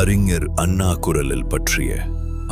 அறிஞர் அண்ணா குரலில் பற்றிய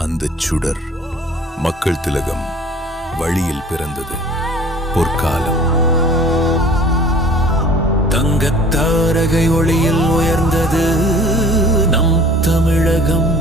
அந்த சுடர். மக்கள் திலகம் வழியில் பிறந்தது பொற்காலம். தங்கத்தாரகை ஒளியில் உயர்ந்தது நம் தமிழகம்.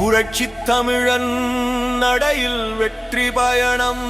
புரட்சி தமிழன் நடையில் வெற்றி பயணம்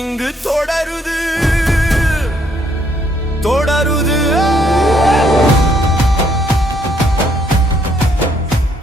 இங்கு தொடருது தொடருது.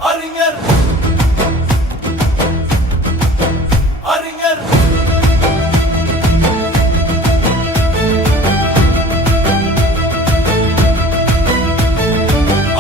அறிஞர் அறிஞர்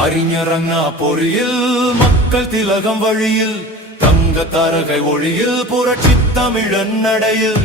அறிஞர் அண்ணா பொறியில் மக்கள் திலகம் வழியில் தங்க தாரகை ஒளியில் புரட்சி தமிழன் நடையில்.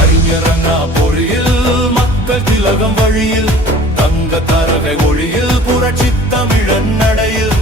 அறிஞர் அண்ணா பொறியில் மக்கள் திலகம் வழியில் தங்க தாரகை ஒளியில் புரட்சி தமிழன் நடையில்.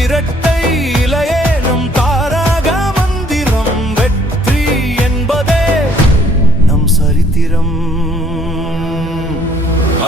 இரட்டை இலையேனும் தாரக மந்திரம் வெற்றி என்பதே நம் சரித்திரம்.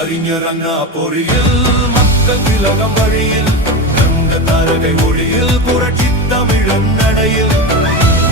அறிஞர் அண்ணா பொறியில் மக்கள் திலகம் வழியில் தங்க தாரகை ஒளியில் புரட்சி தமிழன் நடையில்.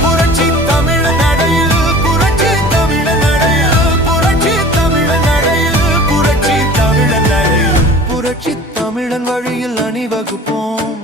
புரட்சி தமிழன் நடையில் புரட்சி தமிழன் நடையில் புரட்சி தமிழன் நடையில் புரட்சி தமிழன் நடையில். புரட்சி தமிழன் வழியில் அணிவகுப்போம்,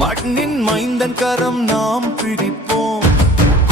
மண்ணின் மைந்தன் கரம் நாம் பிடிப்போம்.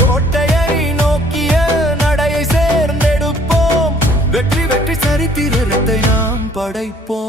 கோட்டையை நோக்கிய நடையை சேர்ந்தெடுப்போம், வெற்றி வெற்றி சரித்திரத்தை நாம் படைப்போம்.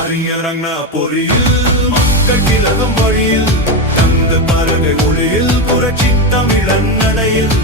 அறிஞர் அண்ணா பொறியில் மக்கள் திலகம் வழியில் தங்க தாரகை ஒளியில் புரட்சி தமிழன் நடையில்.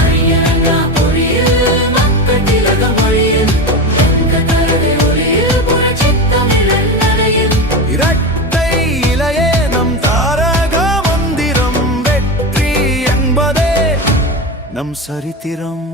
அறிஞர் அண்ணா பொறியில் மக்கள் திலகம் வழியில் தங்க தாரகை ஒளியில் புரட்சி தமிழன் நடையில். இரட்டை இலையே நம் தாரக மந்திரம் வெற்றி என்பதே நம் சரித்திரம்.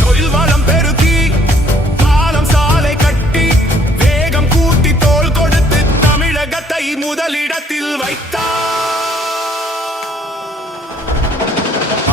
தொழில் வளம் பெருக்கி பாலம் சாலை கட்டி வேகம் கூட்டி தோள் கொடுத்து தமிழகத்தை முதலிடத்தில் வைத்தார்.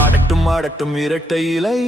ஆடட்டும் ஆடட்டும் இரட்டை இலை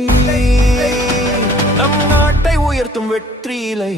நம் நாட்டை உயர்த்தும் வெற்றி இலை.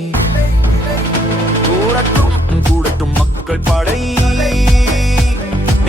கூடட்டும் கூடட்டும் மக்கள் படை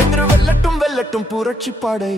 என்று வெல்லட்டும் வெல்லட்டும் புரட்சி படை.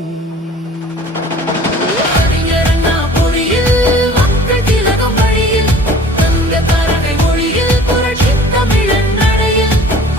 அறிஞர் அண்ணா பொறியில் மக்கள் திலகம் வழியில் தங்க தாரகை ஒளியில் புரட்சி தமிழன் நடையில்.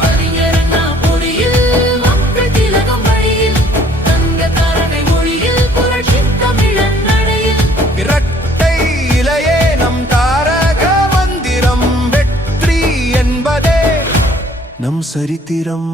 அறிஞர் அண்ணா பொறியில் மக்கள் திலகம் வழியில் தங்க தாரகை ஒளியில் புரட்சி தமிழன் நடையில். இரட்டை இலையே நம் தாரக மந்திரம் வெற்றி என்பதே நம் சரித்திரம்.